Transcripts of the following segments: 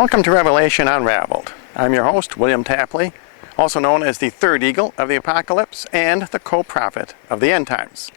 Welcome to Revelation Unraveled. I'm your host, William Tapley, also known as the third eagle of the apocalypse and the co-prophet of the end times.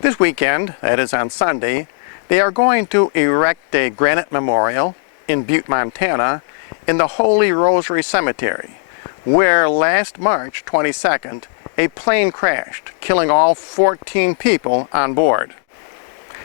This weekend, that is on Sunday, they are going to erect a granite memorial in Butte, Montana, in the Holy Rosary Cemetery, where last March 22nd, a plane crashed, killing all 14 people on board.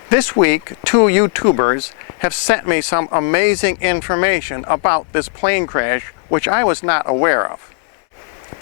This week, two YouTubers have sent me some amazing information about this plane crash, which I was not aware of.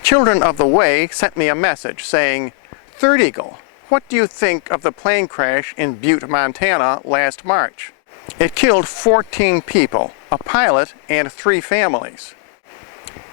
Children of the Way sent me a message saying, "Third Eagle, what do you think of the plane crash in Butte, Montana last March? It killed 14 people, a pilot and 3 families.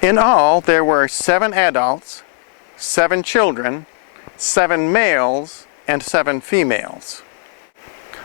In all, there were 7 adults, 7 children, 7 males, and 7 females."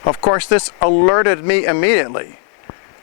Of course, this alerted me immediately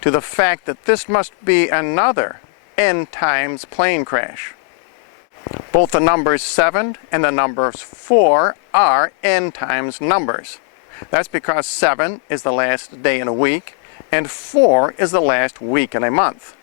to the fact that this must be another end times plane crash. Both the numbers 7 and the numbers 4 are end times numbers. That's because 7 is the last day in a week and 4 is the last week in a month.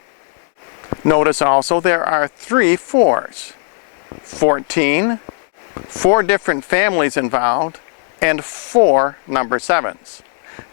Notice also there are 3 4s, 14, 4 different families involved, and 4 number 7s.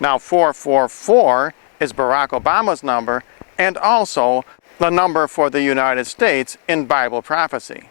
Now 444 is Barack Obama's number and also the number for the United States in Bible prophecy.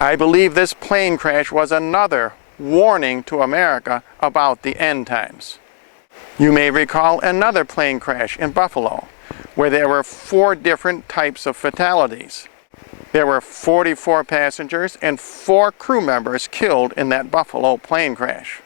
I believe this plane crash was another warning to America about the end times. You may recall another plane crash in Buffalo, where there were 4 different types of fatalities. There were 44 passengers and 4 crew members killed in that Buffalo plane crash.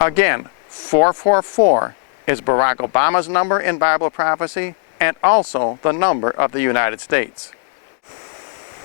Again, 444 is Barack Obama's number in Bible prophecy and also the number of the United States.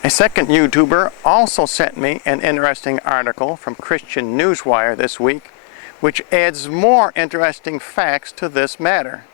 A second YouTuber also sent me an interesting article from Christian Newswire this week, which adds more interesting facts to this matter.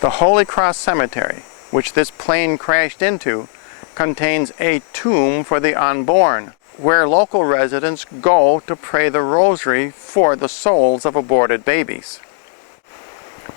The Holy Cross Cemetery, which this plane crashed into, contains a tomb for the unborn, where local residents go to pray the rosary for the souls of aborted babies.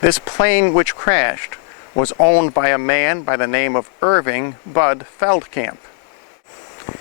This plane which crashed was owned by a man by the name of Irving Bud Feldkamp.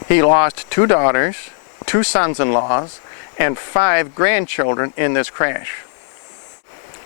He lost 2 daughters, 2 sons-in-laws, and 5 grandchildren in this crash.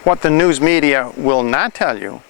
What the news media will not tell you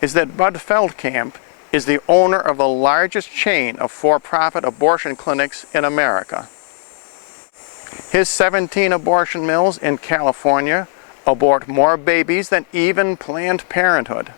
is that Bud Feldkamp is the owner of the largest chain of for-profit abortion clinics in America. His 17 abortion mills in California abort more babies than even Planned Parenthood.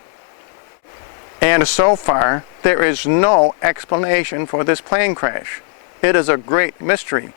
And so far, there is no explanation for this plane crash. It is a great mystery.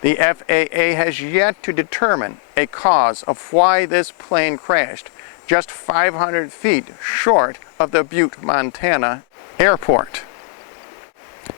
The FAA has yet to determine a cause of why this plane crashed just 500 feet short of the Butte, Montana airport.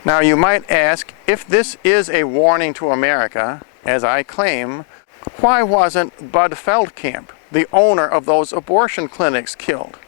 Now you might ask, if this is a warning to America, as I claim, why wasn't Bud Feldkamp, the owner of those abortion clinics, killed?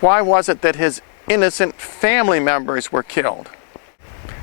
Why was it that his innocent family members were killed?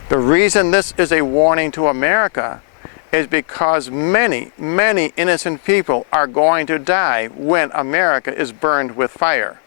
The reason this is a warning to America is because many, many innocent people are going to die when America is burned with fire.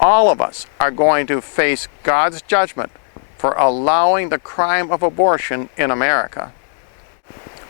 All of us are going to face God's judgment for allowing the crime of abortion in America.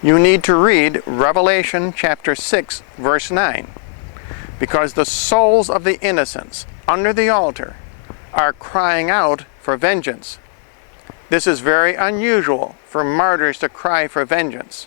You need to read Revelation chapter 6, verse 9, because the souls of the innocents under the altar are crying out for vengeance. This is very unusual for martyrs to cry for vengeance.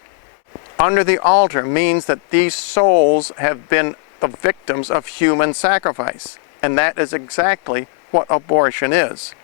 Under the altar means that these souls have been the victims of human sacrifice, and that is exactly what abortion is.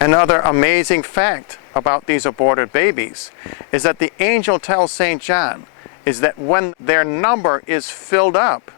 Another amazing fact about these aborted babies is that the angel tells St. John is that when their number is filled up,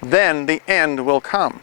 then the end will come.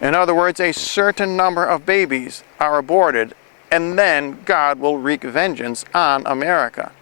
In other words, a certain number of babies are aborted, and then God will wreak vengeance on America.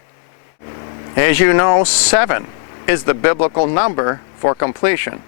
As you know, 7 is the biblical number for completion.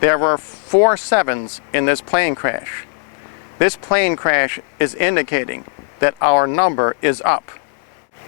There were 4 7s in this plane crash. This plane crash is indicating that our number is up.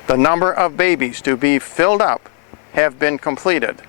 The number of babies to be filled up have been completed.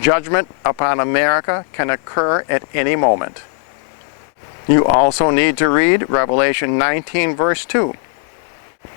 Judgment upon America can occur at any moment. You also need to read Revelation 19 verse 2,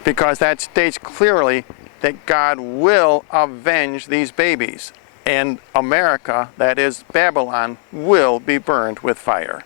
because that states clearly that God will avenge these babies, and America, that is Babylon, will be burned with fire.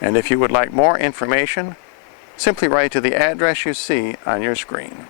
And if you would like more information, simply write to the address you see on your screen.